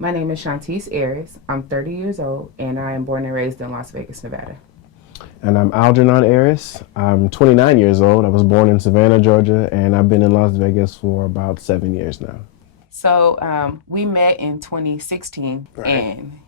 My name is Shantice Aris. I'm 30 years old, and I am born and raised in Las Vegas, Nevada. And I'm Algernon Aris. I'm 29 years old. I was born in Savannah, Georgia, and I've been in Las Vegas for about 7 years now. So we met in 2016, Right. and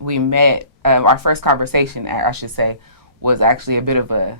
we met. Our first conversation, I should say, was actually a bit of a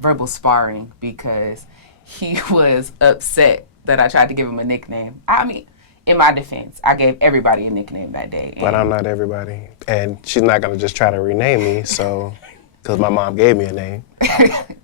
verbal sparring because he was upset that I tried to give him a nickname. I mean, in my defense, I gave everybody a nickname that day. But I'm not everybody. And she's not going to just try to rename me, so, because my mom gave me a name.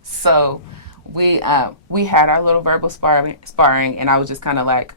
So we had our little verbal sparring, and I was just kind of like,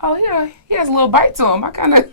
oh yeah, he has a little bite to him. I kind of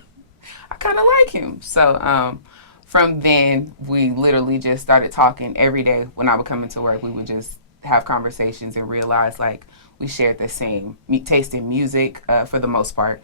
like him. So from then, we literally just started talking every day. When I would come into work, we would just have conversations and realize like we shared the same taste in music for the most part.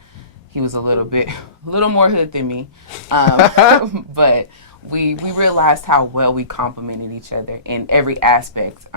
He was a little more hood than me, but we realized how well we complemented each other in every aspect.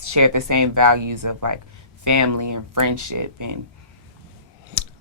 Shared the same values of like family and friendship and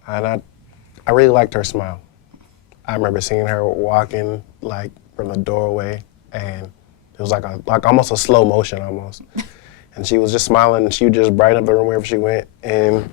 I really liked her smile. I remember seeing her walking like from the doorway, and it was like almost a slow motion almost. And she was just smiling, and she would just brighten up the room wherever she went, and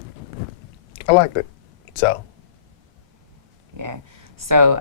I liked it. So. yeah. So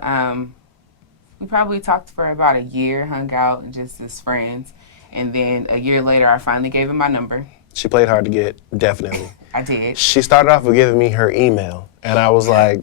we probably talked for about a year, hung out and just as friends. And then a year later, I finally gave him my number. She played hard to get, definitely. I did. She started off with giving me her email, and I was like,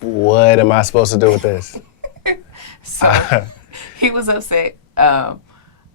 what am I supposed to do with this? So he was upset.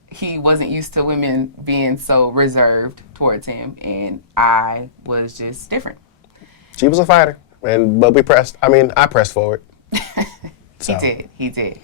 He wasn't used to women being so reserved towards him, and I was just different. She was a fighter, but I pressed forward. So. He did.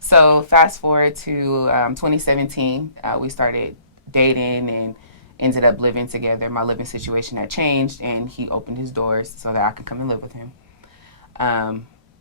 So fast forward to 2017, we started dating and ended up living together. My living situation had changed, and he opened his doors so that I could come and live with him.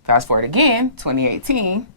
Fast forward again, 2018,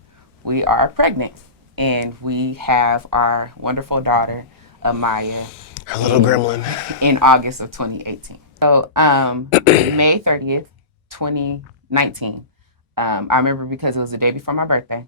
we are pregnant, and we have our wonderful daughter, Amaya. Her little gremlin. In August of 2018. So May 30th, 2019, I remember because it was the day before my birthday,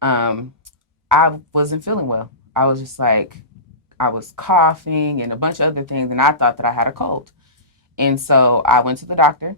I wasn't feeling well. I was just like, I was coughing and a bunch of other things, and I thought that I had a cold. And so I went to the doctor,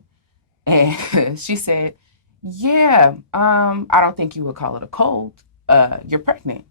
and she said, yeah, I don't think you would call it a cold. You're pregnant.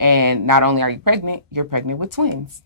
And not only are you pregnant, you're pregnant with twins.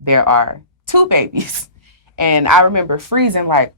There are two babies. And I remember freezing like,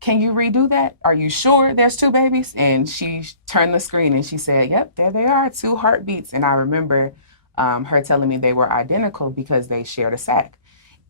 can you redo that? Are you sure there's two babies? And she turned the screen and she said, yep, there they are, two heartbeats. And I remember her telling me they were identical because they shared a sac.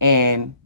And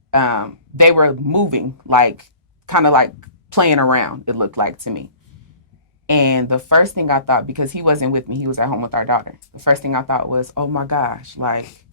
they were moving, like, kind of like playing around, it looked like to me. And the first thing I thought, because he wasn't with me, he was at home with our daughter. The first thing I thought was, oh my gosh, like,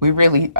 we really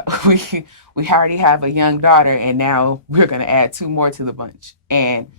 we already have a young daughter, and now we're going to add two more to the bunch. And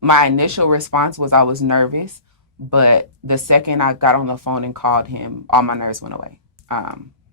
my initial response was I was nervous, but the second I got on the phone and called him, all my nerves went away.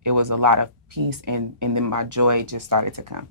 It was a lot of peace, and then my joy just started to come.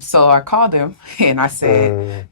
So I called him and I said,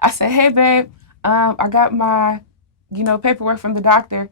I said, hey babe, I got my paperwork from the doctor.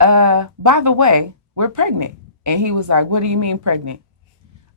By the way, we're pregnant. And he was like, what do you mean pregnant?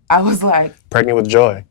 I was like, pregnant with joy.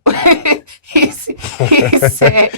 he said,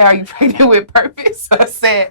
are you pregnant with purpose? So I said,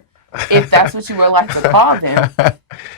if that's what you would like to call them.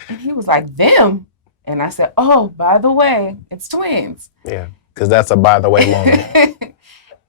And he was like, them? And I said, oh, by the way, it's twins. Yeah, because that's a by the way moment.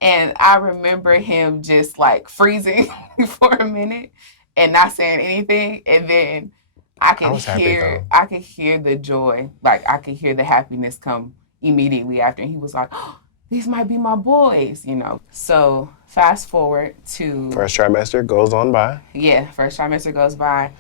And I remember him just like freezing for a minute and not saying anything. And then I could hear the joy, like I could hear the happiness come immediately after. And he was like, oh, these might be my boys, So fast forward to... First trimester goes on by. Yeah, first trimester goes by.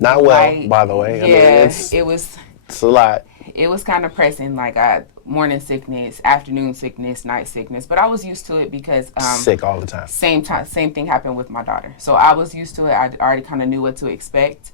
Not well, by the way. Yeah, it was... It's a lot. It was kind of pressing, like morning sickness, afternoon sickness, night sickness. But I was used to it because... sick all the time. Same thing happened with my daughter. So I was used to it. I already kind of knew what to expect.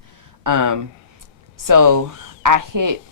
So I hit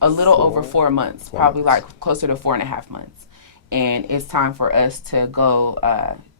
a little over 4 months, probably months. like closer to 4.5 months. And it's time for us to go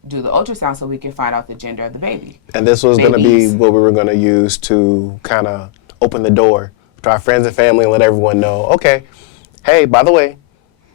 do the ultrasound so we can find out the gender of the baby. And this was going to be Babies. what we were going to use to kind of open the door to our friends and family and let everyone know, okay, hey, by the way,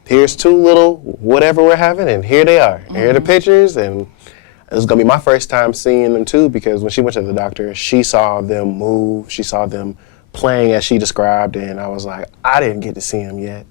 here's two little whatever we're having, and here they are. Here are the pictures, and it was going to be my first time seeing them too, because when she went to the doctor, she saw them move, she saw them playing as she described, and I was like, I didn't get to see them yet.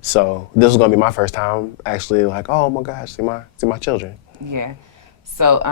So this was going to be my first time actually like, oh my gosh, see my children. Yeah. So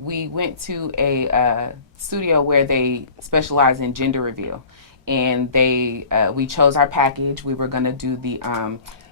we went to a studio where they specialize in gender reveal, and we chose our package. We were gonna do the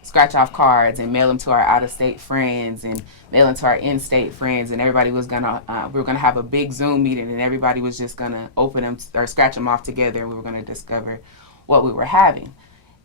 scratch off cards and mail them to our out of state friends and mail them to our in state friends, and everybody was gonna we were gonna have a big Zoom meeting, and everybody was just gonna open them or scratch them off together, and we were gonna discover what we were having.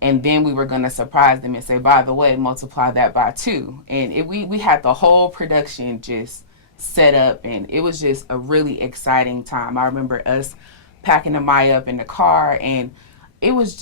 And then we were going to surprise them and say, by the way, multiply that by 2. And we had the whole production just set up, and it was just a really exciting time. I remember us packing Amaya up in the car, and it was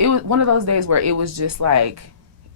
one of those days where it was just like,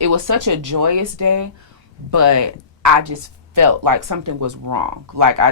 it was such a joyous day, but I just felt like something was wrong. Like I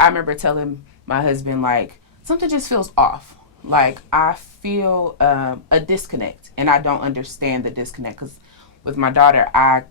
remember telling my husband, like, something just feels off. Like I feel a disconnect, and I don't understand the disconnect, because with my daughter, I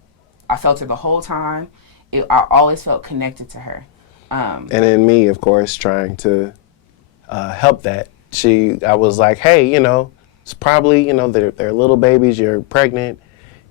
felt her the whole time. I always felt connected to her. And in me, of course, trying to help that, I was like, hey, it's probably, they're little babies, you're pregnant,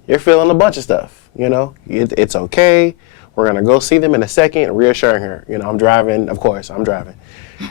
you're feeling a bunch of stuff, it's okay. We're going to go see them in a second, reassuring her. I'm driving, of course, I'm driving.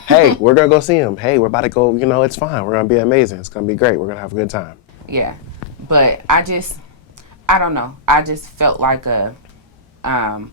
Hey, we're going to go see them. Hey, we're about to go, it's fine. We're going to be amazing. It's going to be great. We're going to have a good time. Yeah. But I don't know. I just felt like an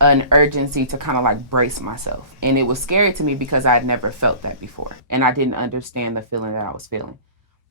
urgency to kind of like brace myself. And it was scary to me because I had never felt that before. And I didn't understand the feeling that I was feeling.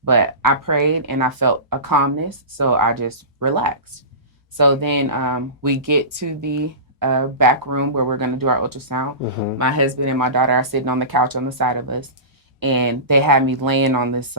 But I prayed and I felt a calmness. So I just relaxed. So then we get to the back room where we're going to do our ultrasound. My husband and my daughter are sitting on the couch on the side of us, and they had me laying on this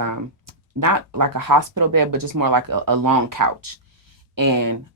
not like a hospital bed, but just more like a long couch. And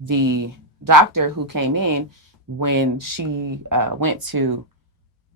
the doctor who came in, when she went to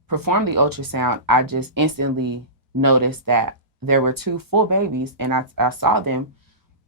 perform the ultrasound, I just instantly noticed that there were 2 full babies, and I saw them,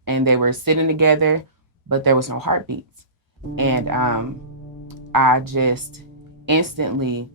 and they were sitting together, but there was no heartbeats. And I just instantly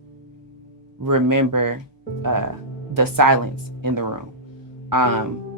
remember the silence in the room.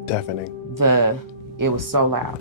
Deafening. It was so loud.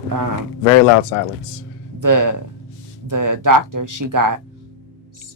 Very loud silence. The doctor, she got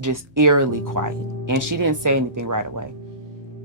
just eerily quiet, and she didn't say anything right away.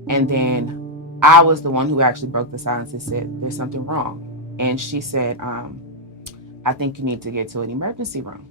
And then I was the one who actually broke the silence and said, there's something wrong. And she said, I think you need to get to an emergency room.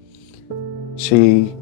She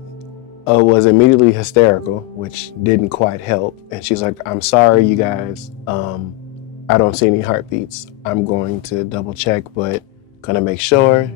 was immediately hysterical, which didn't quite help. And she's like, I'm sorry, you guys. I don't see any heartbeats. I'm going to double check, but gonna make sure.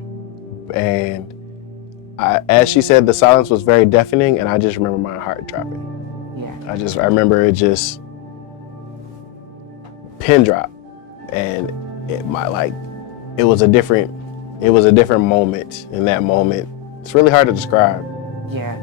And as she said, the silence was very deafening, and I just remember my heart dropping. Yeah. I remember it just pin drop, and it was a different moment. In that moment, it's really hard to describe. Yeah.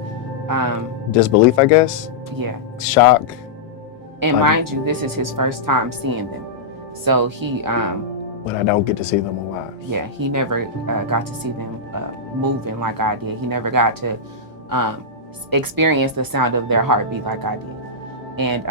Disbelief, I guess. Yeah. Shock. And mind you, this is his first time seeing them, so he but I don't get to see them alive. Yeah, he never got to see them moving like I did. He never got to experience the sound of their heartbeat like I did. And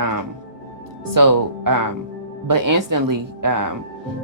but instantly,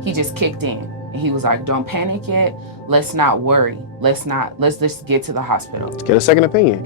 he just kicked in. And he was like, don't panic yet. Let's not worry. Let's just get to the hospital. Let's get a second opinion.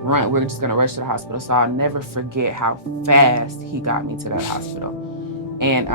Run. We're just going to rush to the hospital. So I'll never forget how fast he got me to that hospital. And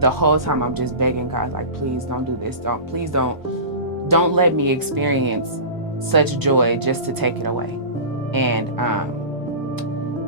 the whole time I'm just begging God, like, please don't do this. Please don't let me experience such joy just to take it away. And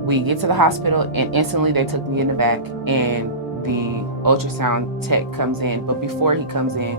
we get to the hospital, and instantly they took me in the back, and the ultrasound tech comes in. But before he comes in,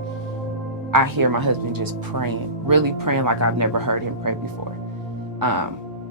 I hear my husband just praying, really praying like I've never heard him pray before.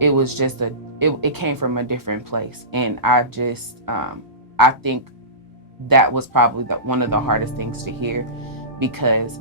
It was just it came from a different place. And I think that was probably one of the hardest things to hear, because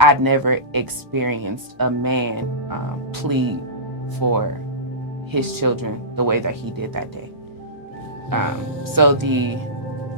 I'd never experienced a man plead for his children the way that he did that day. So the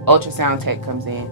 ultrasound tech comes in,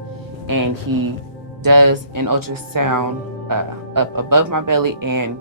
and he does an ultrasound up above my belly and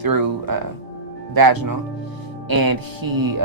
through vaginal, and he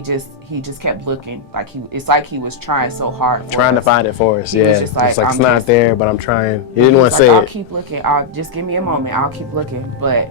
just kept looking like it's like he was trying so hard trying to find it for us. He was Yeah, just like, it's like I'm it's not just- there, but I'm trying. He didn't want to like, say I'll it. keep looking. I'll just give me a moment. I'll keep looking. But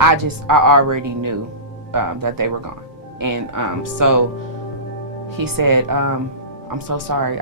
I already knew that they were gone. And so he said, I'm so sorry.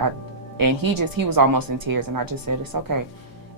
And he was almost in tears, and I just said, it's okay.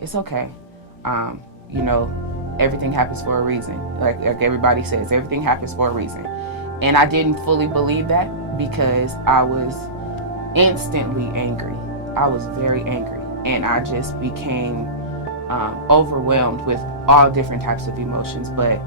It's okay. You know, everything happens for a reason. Like everybody says, everything happens for a reason. And I didn't fully believe that, because I was instantly angry. I was very angry, and I just became overwhelmed with all different types of emotions. But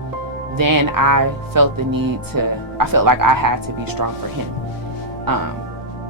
then I felt I felt like I had to be strong for him.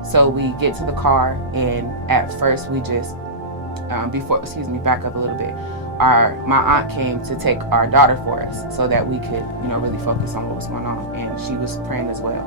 So we get to the car, and at first we just, back up a little bit. My aunt came to take our daughter for us so that we could, really focus on what was going on, and she was praying as well.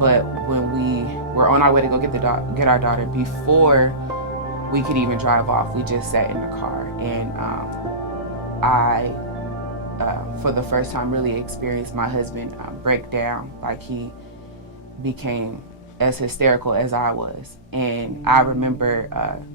But when we were on our way to go get our daughter, before we could even drive off, we just sat in the car, and I, for the first time, really experienced my husband break down. Like, he became as hysterical as I was, and I remember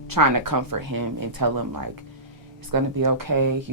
trying to comfort him and tell him, like, it's gonna be okay,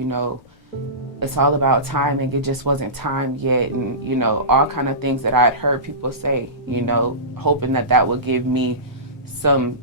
it's all about timing. It just wasn't time yet, and all kind of things that I had heard people say, hoping that would give me some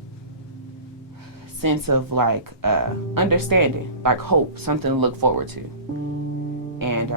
sense of like understanding, like hope, something to look forward to. And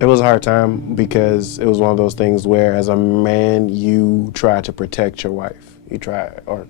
it was a hard time, because it was one of those things where, as a man, you try to protect your wife. You try, or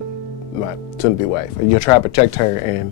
not soon-to-be wife, you try to protect her and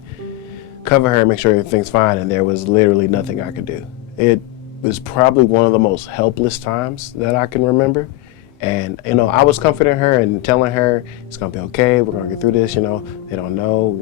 cover her and make sure everything's fine, and there was literally nothing I could do. It was probably one of the most helpless times that I can remember. And, I was comforting her and telling her, it's gonna be okay, we're gonna get through this, they don't know,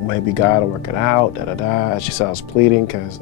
maybe God will work it out, da-da-da. She said I was pleading, because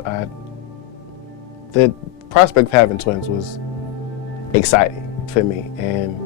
the prospect of having twins was exciting for me, and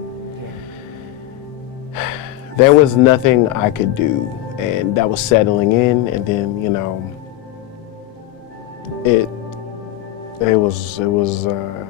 there was nothing I could do. And that was settling in, and then, it was it was hard.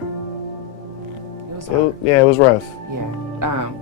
it was rough. Yeah.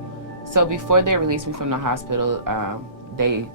So before they released me from the hospital, they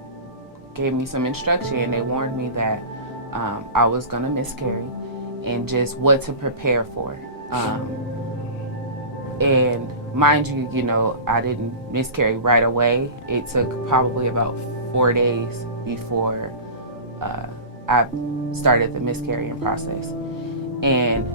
gave me some instruction, and they warned me that I was gonna miscarry, and just what to prepare for. And mind you, I didn't miscarry right away. It took probably about 4 days before I started the miscarrying process. And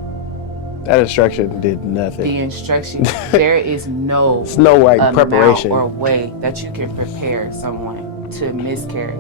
that instruction did nothing. The instruction, there is no preparation or way that you can prepare someone to miscarry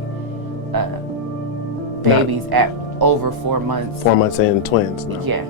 babies at over 4 months. 4 months in, twins. No. Yeah.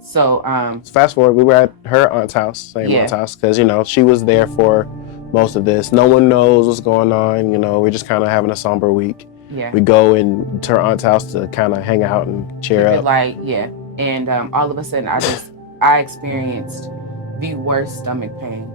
So fast forward, we were at her aunt's house, aunt's house, because she was there for most of this. No one knows what's going on. We're just kind of having a somber week. Yeah. We go to her aunt's house to kind of hang out and cheer up. And all of a sudden, I experienced the worst stomach pain.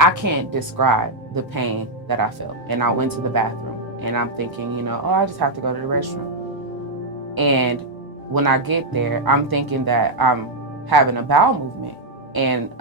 I can't describe the pain that I felt. And I went to the bathroom, and I'm thinking, I just have to go to the restroom. And when I get there, I'm thinking that I'm having a bowel movement, and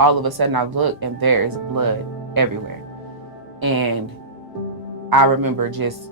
all of a sudden I look, and there is blood everywhere. And I remember just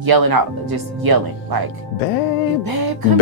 yelling, like, babe, come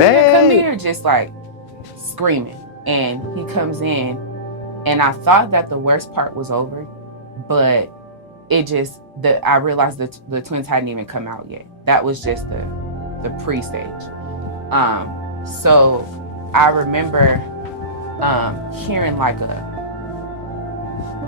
here, just like screaming. And he comes in, and I thought that the worst part was over, but I realized that the twins hadn't even come out yet. That was just the pre-stage. So I remember hearing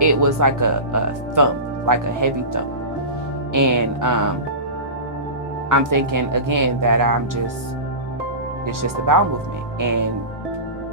it was like a thump, like a heavy thump. And I'm thinking again that it's just a bowel movement. And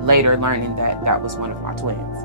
later learning that that was one of my twins.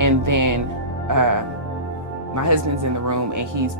And then my husband's in the room and he's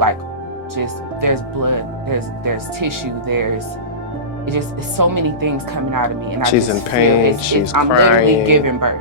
like, just, there's blood, there's tissue, it's so many things coming out of me. And she's in pain, I'm crying. literally giving birth.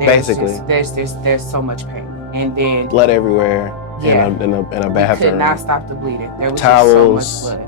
Basically. There's so much pain. And then blood everywhere in a bathroom. Could not stop the bleeding. There was towels, just so much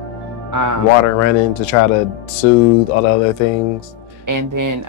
blood. Water running to try to soothe all the other things. And then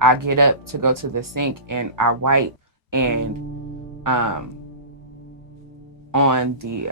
I get up to go to the sink and I wipe, and on the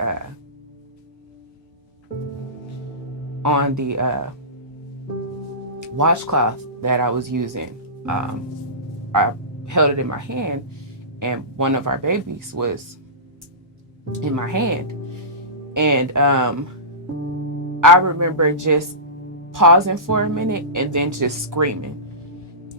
washcloth that I was using, I held it in my hand, and one of our babies was in my hand. And I remember just pausing for a minute and then just screaming.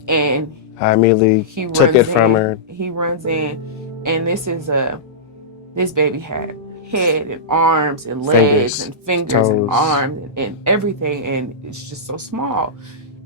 And I immediately took it from her. He runs in, and this baby had head and arms and legs and fingers toes. And arms and everything, and it's just so small.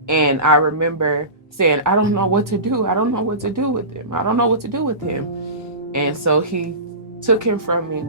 And I remember saying, I don't know what to do. I don't know what to do with him. I don't know what to do with him. And so he took him from me.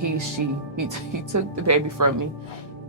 He took the baby from me.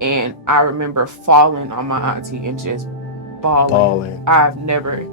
And I remember falling on my auntie and just bawling. I've never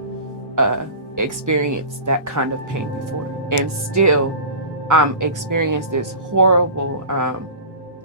experienced that kind of pain before. And still, experienced this horrible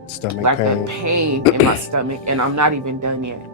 stomach pain. A pain in my stomach, and I'm not even done yet.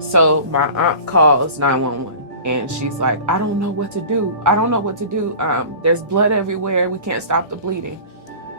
So my aunt calls 911, and she's like, I don't know what to do. I don't know what to do. There's blood everywhere. We can't stop the bleeding.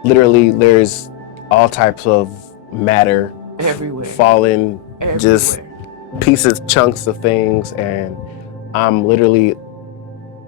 Literally, there's all types of matter everywhere, falling, just pieces, chunks of things, and I'm literally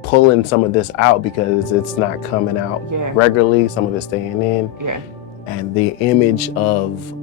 pulling some of this out because it's not coming out regularly. Some of it's staying in. Yeah. And the image of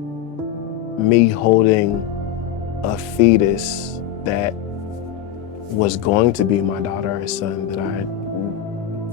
me holding a fetus that was going to be my daughter or son that I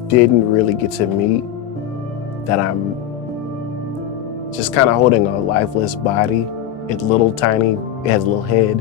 didn't really get to meet, that I'm just kind of holding a lifeless body. It's little tiny, it has a little head,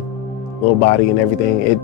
little body and everything.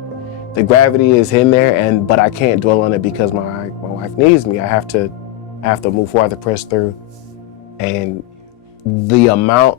The gravity is in there, but I can't dwell on it because my wife needs me. I have to move forward, to press through. And the amount,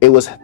it was,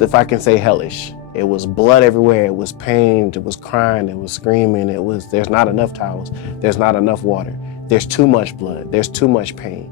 if I can say, hellish. It was blood everywhere. It was pain. It was crying. It was screaming. There's not enough towels. There's not enough water. There's too much blood. There's too much pain.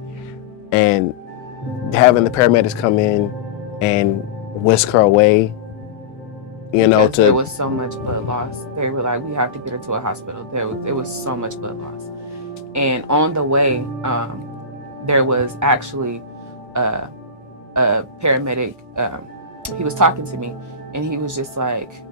And having the paramedics come in and whisk her away, there was so much blood loss. They were like, we have to get her to a hospital. There was so much blood loss. And on the way, there was actually a paramedic. He was talking to me, and he was just like,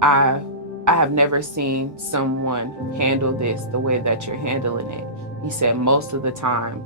I have never seen someone handle this the way that you're handling it. He said most of the time,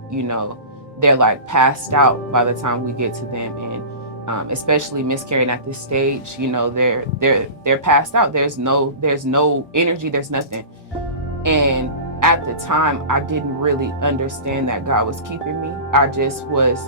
they're like passed out by the time we get to them, and especially miscarrying at this stage, they're passed out. There's no energy. There's nothing. And at the time, I didn't really understand that God was keeping me. I just was,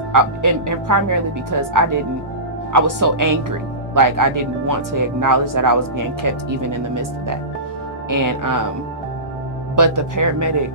and primarily because I was so angry. Like, I didn't want to acknowledge that I was being kept even in the midst of that. And, but the paramedic,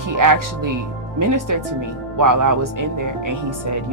he actually ministered to me while I was in there. And he said,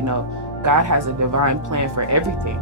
God has a divine plan for everything.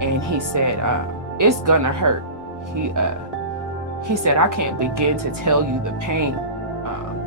And he said, it's gonna hurt. He said, I can't begin to tell you the pain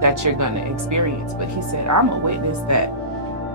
that you're gonna experience. But he said, I'm a witness that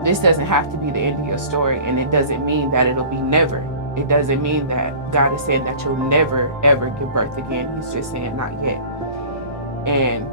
this doesn't have to be the end of your story. And it doesn't mean that it'll be never. It doesn't mean that God is saying that you'll never, ever give birth again. He's just saying not yet. And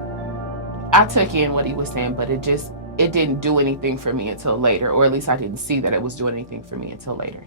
I took in what he was saying, but it didn't do anything for me until later, or at least I didn't see that it was doing anything for me until later.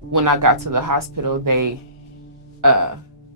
When I got to the hospital, they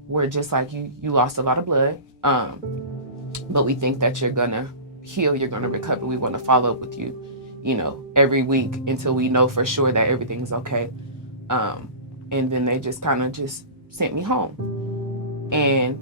were just like, you lost a lot of blood, but we think that you're gonna heal, you're gonna recover. We want to follow up with you, every week until we know for sure that everything's okay. And then they just kind of just sent me home. And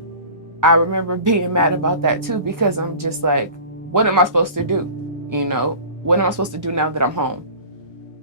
I remember being mad about that too, because I'm just like, what am I supposed to do? You know, what am I supposed to do now that I'm home?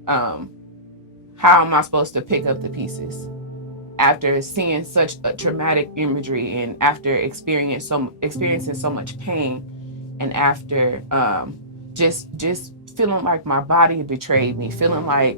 How am I supposed to pick up the pieces after seeing such a traumatic imagery, and after experiencing so much pain, and after just feeling like my body betrayed me, feeling like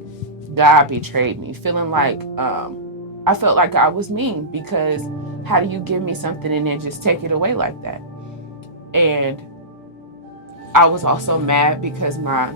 God betrayed me, feeling like I felt like God was mean, because how do you give me something and then just take it away like that? And I was also mad because my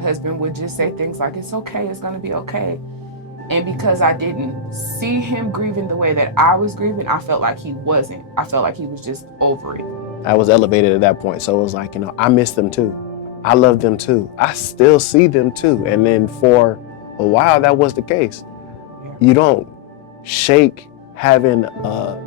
husband would just say things like, it's okay, it's gonna be okay. And because I didn't see him grieving the way that I was grieving, I felt like he wasn't. I felt like he was just over it. I was elevated at that point. So it was like, I miss them too. I love them too. I still see them too. And then for a while, that was the case. Yeah. You don't shake having a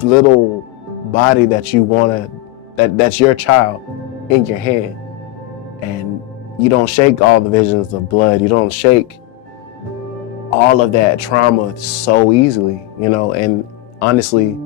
little body that you want to, that's your child in your hand. And you don't shake all the visions of blood. You don't shake all of that trauma so easily, and honestly,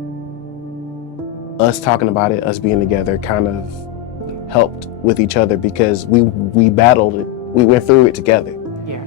us talking about it, us being together kind of helped with each other, because we battled it. We went through it together. Yeah.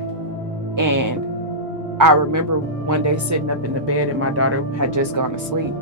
And I remember one day sitting up in the bed, and my daughter had just gone to sleep,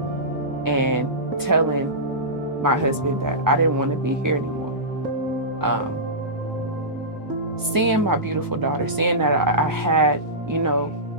and telling my husband that I didn't want to be here anymore. Seeing my beautiful daughter, seeing that I had,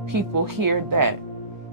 people here that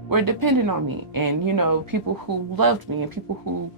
were dependent on me, and, people who loved me, and people who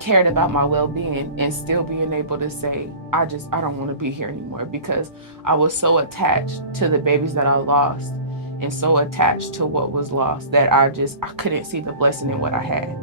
cared about my well-being, and still being able to say, I don't want to be here anymore, because I was so attached to the babies that I lost, and so attached to what was lost, that I couldn't see the blessing in what I had.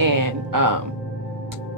And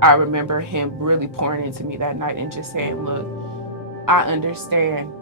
I remember him really pouring into me that night and just saying, look, I understand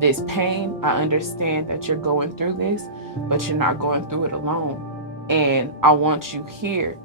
this pain. I understand that you're going through this, but you're not going through it alone. And I want you here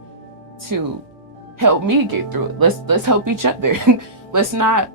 to help me get through it. Let's help each other. let's not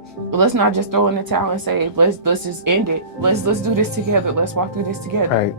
just throw in the towel and say, let's just end it. Let's do this together. Let's walk through this together. Right.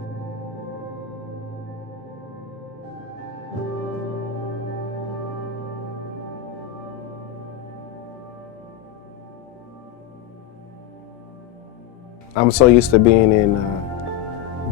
I'm so used to being in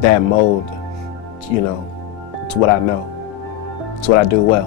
that mode, it's what I know. It's what I do well.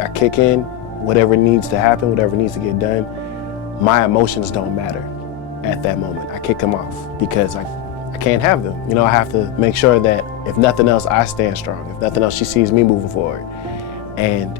I kick in, whatever needs to happen, whatever needs to get done. My emotions don't matter at that moment. I kick them off because I can't have them. I have to make sure that if nothing else, I stand strong. If nothing else, she sees me moving forward. And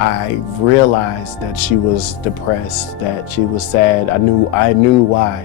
I realized that she was depressed, that she was sad. I knew why.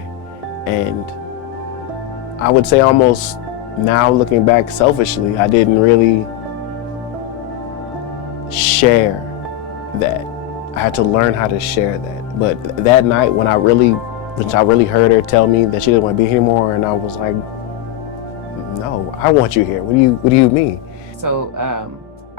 And I would say almost now looking back selfishly, I didn't really share that. I had to learn how to share that. But that night when I really heard her tell me that she didn't want to be here anymore, and I was like, no, I want you here. What do you mean? So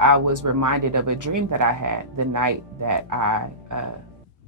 I was reminded of a dream that I had the night that I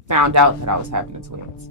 found out that I was having the twins.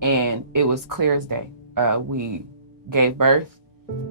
And it was clear as day. We gave birth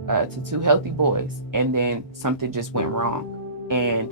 to 2 healthy boys, and then something just went wrong, and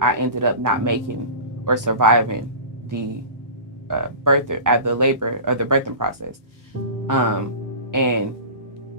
I ended up not making or surviving the birthing process, and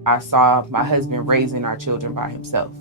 I saw my husband raising our children by himself,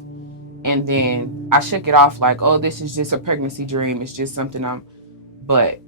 and then I shook it off like, oh, this is just a pregnancy dream, it's just something but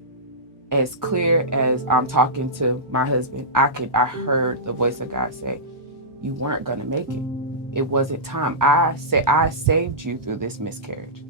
as clear as I'm talking to my husband, I heard the voice of God say, you weren't gonna make it. It wasn't time. I saved you through this miscarriage.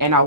And I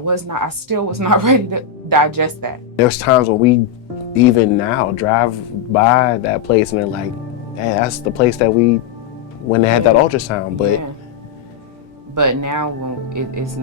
still was not ready to digest that. There's times when we, even now, drive by that place and they're like, hey, that's the place that when they had that ultrasound, but. Yeah. But now when it's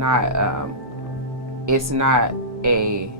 not a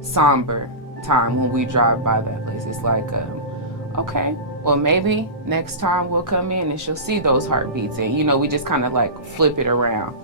somber time when we drive by that place. It's like, okay, well, maybe next time we'll come in and she'll see those heartbeats, and we just kind of like flip it around.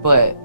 But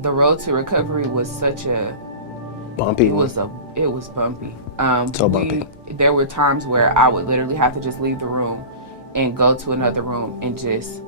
the road to recovery was such a bumpy. It was bumpy. So bumpy. There were times where I would literally have to just leave the room and go to another room and just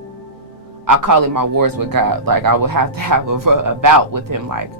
I call it my wars with God. Like, I would have to have a bout with him. Like,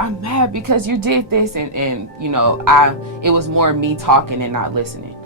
I'm mad because you did this. And you know, it was more me talking and not listening.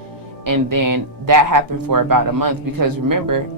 And then that happened for about a month because remember,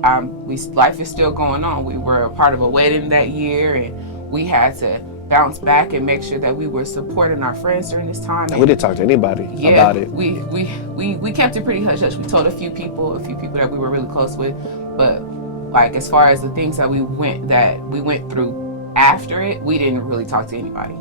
life is still going on. We were a part of a wedding that year, and we had to bounce back and make sure that we were supporting our friends during this time. And we didn't talk to anybody about it. We kept it pretty hush hush. We told a few people that we were really close with, but like as far as the things that we went through after it, we didn't really talk to anybody.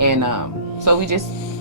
And so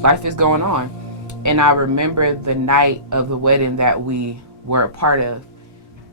life is going on. And I remember the night of the wedding that we were a part of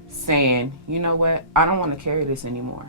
saying, you know what, I don't want to carry this anymore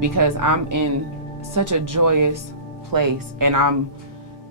because I'm in such a joyous place and I'm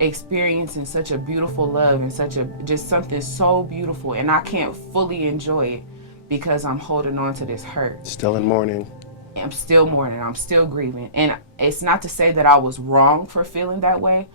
experiencing such a beautiful love and just something so beautiful, and I can't fully enjoy it because I'm holding on to this hurt. Still in mourning. I'm still mourning. I'm still grieving. And it's not to say that I was wrong for feeling that way,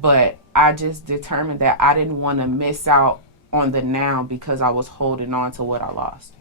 but I just determined that I didn't want to miss out on the now because I was holding on to what I lost.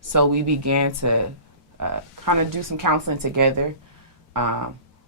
So we began to kind of do some counseling together,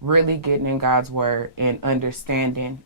really getting in God's word and understanding.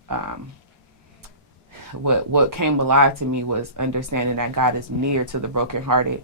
What came alive to me was understanding that God is near to the brokenhearted,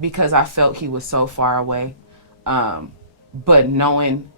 because I felt he was so far away. But knowing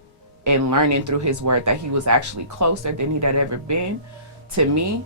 and learning through his word that he was actually closer than he'd ever been, to me,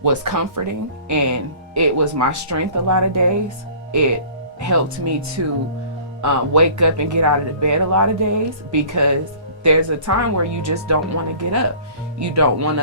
was comforting, and it was my strength a lot of days. It helped me to wake up and get out of the bed a lot of days, because there's a time where you just don't want to get up. I don't want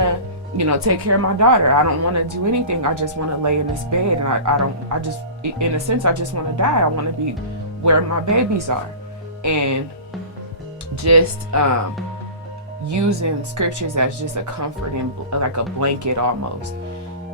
to, take care of my daughter. I don't want to do anything. I just want to lay in this bed, and in a sense, I just want to die. I want to be where my babies are. And just using scriptures as just a comforting, like a blanket almost.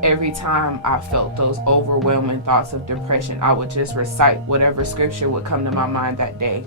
Every time I felt those overwhelming thoughts of depression, I would just recite whatever scripture would come to my mind that day.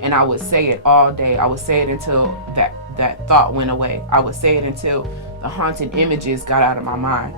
And I would say it all day. I would say it until that thought went away. I would say it until the haunted images got out of my mind.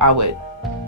I would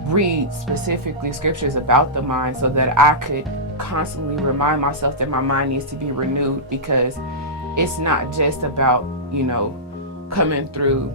read specifically scriptures about the mind so that I could constantly remind myself that my mind needs to be renewed, because it's not just about, coming through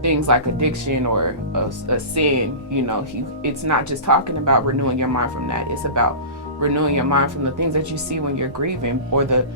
things like addiction or a sin. It's not just talking about renewing your mind from that. It's about renewing your mind from the things that you see when you're grieving, or the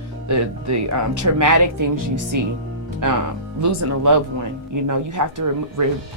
traumatic things you see, losing a loved one. You have to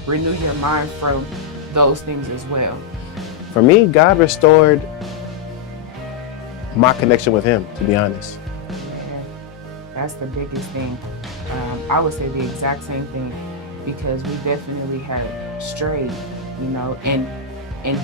renew your mind from those things as well. For me, God restored my connection with him, to be honest. Yeah, that's the biggest thing. I would say the exact same thing, because we definitely had strayed, and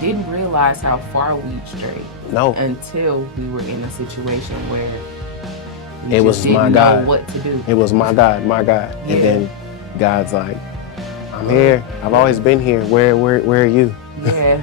didn't realize how far we strayed. No. Until we were in a situation where it was my God. Know what to do. It was my God. Yeah. And then God's like, I'm here. I've always been here. Where are you? Yeah.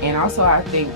And also I think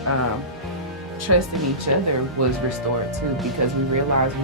trusting each other was restored too, because we realized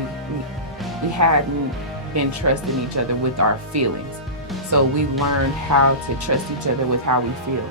we hadn't been trusting each other with our feelings. So we learned how to trust each other with how we feel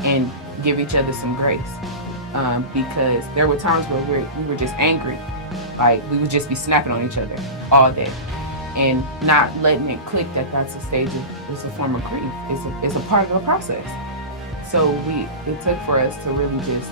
and give each other some grace. Because there were times where we were just angry. Like, we would just be snapping on each other all day and not letting it click that that's a stage it's a form of grief. It's a part of the process. So it took for us to really just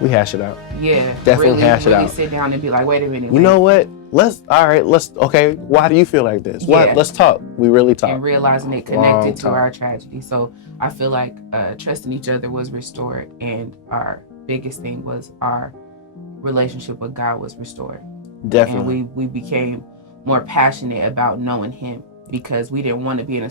we hash it out. Yeah. Definitely hash it out. Really sit down and be like, wait a minute. You know what? Okay, why do you feel like this? Yeah. Let's talk. We really talk. And realizing it connected to our tragedy. So I feel like trusting each other was restored, and our biggest thing was our relationship with God was restored. Definitely. And we became more passionate about knowing him, because we didn't want to be in a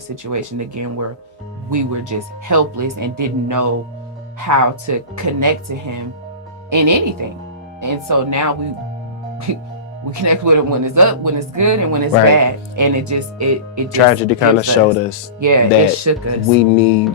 situation again where we were just helpless and didn't know how to connect to him in anything. And so now we connect with him when it's up, when it's good, and when it's bad. And it just tragedy kind of showed us that it shook us. We need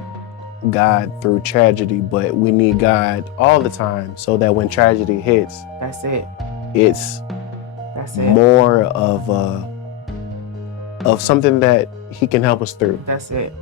God through tragedy, but we need God all the time, so that when tragedy hits, that's it. It's more of something that he can help us through. That's it.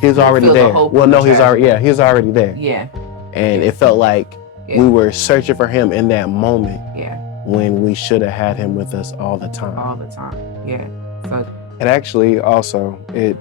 He's already there. Well, no, he's already there. Yeah. And it felt like We were searching for him in that moment. Yeah. When we should have had him with us all the time. All the time. Yeah. So it actually also, it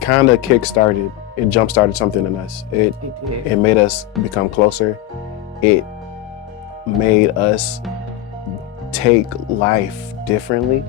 kind of kick-started, it jump-started something in us. It did. It made us become closer. It made us take life differently.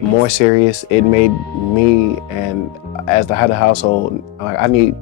More serious. It made me, and as the head of the household, like I need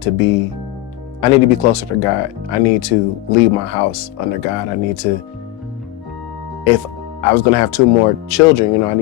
to be closer to God. I need to lead my house under God. If I was gonna have 2 more children, you know, I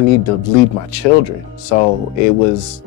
need to lead my children. So it was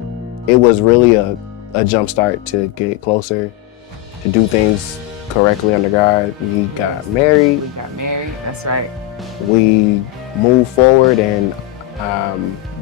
really a jump start to get closer, to do things correctly under God. We got married. That's right. We moved forward, and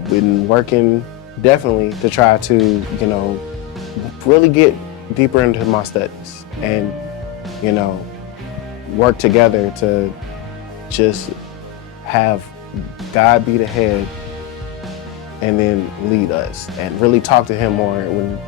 been working definitely to try to, you know, really get deeper into my studies and, you know, work together to just have God be the head and then lead us, and really talk to him more, and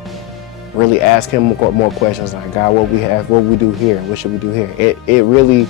really ask him more questions like, God, what we do here, what should we do here? It really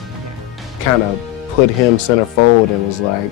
kind of put him centerfold, and was like,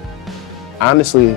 honestly,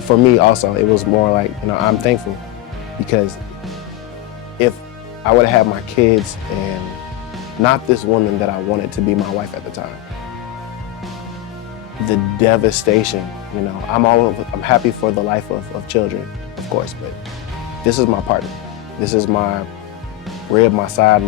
for me also, it was more like, you know, I'm thankful, because if I would have had my kids and not this woman that I wanted to be my wife at the time, the devastation, you know, I'm happy for the life of children, of course, but this is my partner. This is my rib, my side,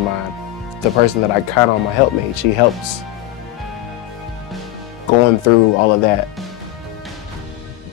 the person that I count on, my helpmate. She helps going through all of that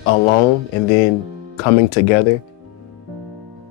alone, and then coming together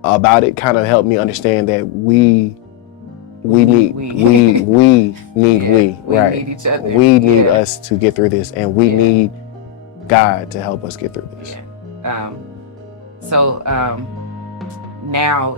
about it kind of helped me understand that we need each other. We need us to get through this, and we need God to help us get through this. Yeah. Now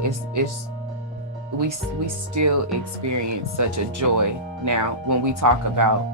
we still experience such a joy now when we talk about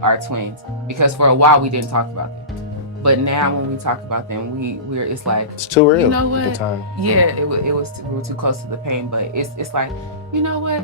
our twins, because for a while we didn't talk about them, but now when we talk about them, it's like, it's too real. You know what? At the time. Yeah, we were too close to the pain, but it's like, you know what?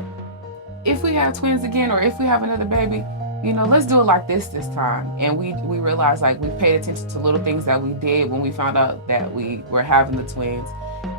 If we have twins again, or if we have another baby, you know, let's do it like this time. And we realized, like, we paid attention to little things that we did when we found out that we were having the twins.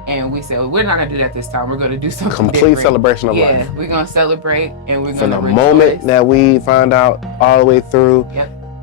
And we said, well, we're not going to do that this time. We're going to do something complete different. Celebration of life. Yeah, we're going to celebrate, and we're going to From the moment that we find out all the way through,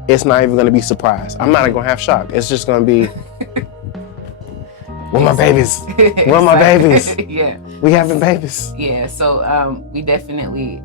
it's not even going to be surprise. I'm not going to have shock. It's just going to be, where my babies? Where my babies? Yeah. We having babies. Yeah, so we definitely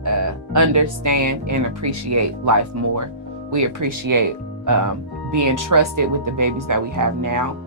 understand and appreciate life more. We appreciate being trusted with the babies that we have now.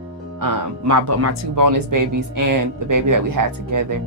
My 2 bonus babies and the baby that we had together,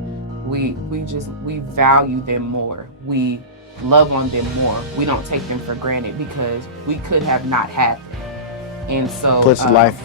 we value them more. We love on them more. We don't take them for granted, because we could have not had them. And so puts life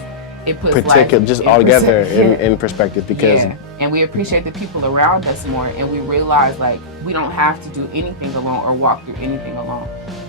altogether in perspective, because and we appreciate the people around us more, and we realize, like, we don't have to do anything alone or walk through anything alone.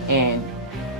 And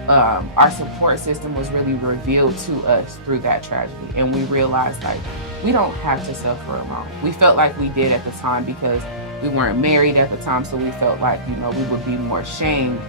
our support system was really revealed to us through that tragedy, and we realized, like, we don't have to suffer alone. We felt like we did at the time, because we weren't married at the time, so we felt like, you know, we would be more ashamed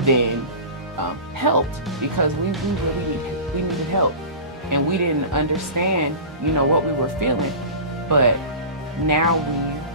than helped, because we really needed help, and we didn't understand, you know, what we were feeling. But now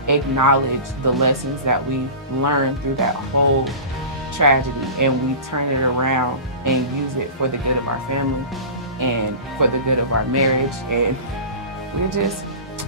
we acknowledge the lessons that we learned through that whole tragedy, and we turn it around and use it for the good of our family and for the good of our marriage. And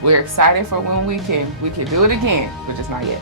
we're excited for when we can do it again, but just not yet.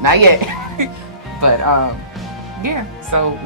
Not yet. But so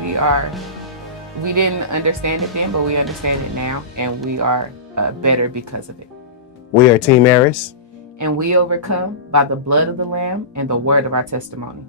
we didn't understand it then, but we understand it now, and we are better because of it. We are Team Aris. And we overcome by the blood of the Lamb and the word of our testimony.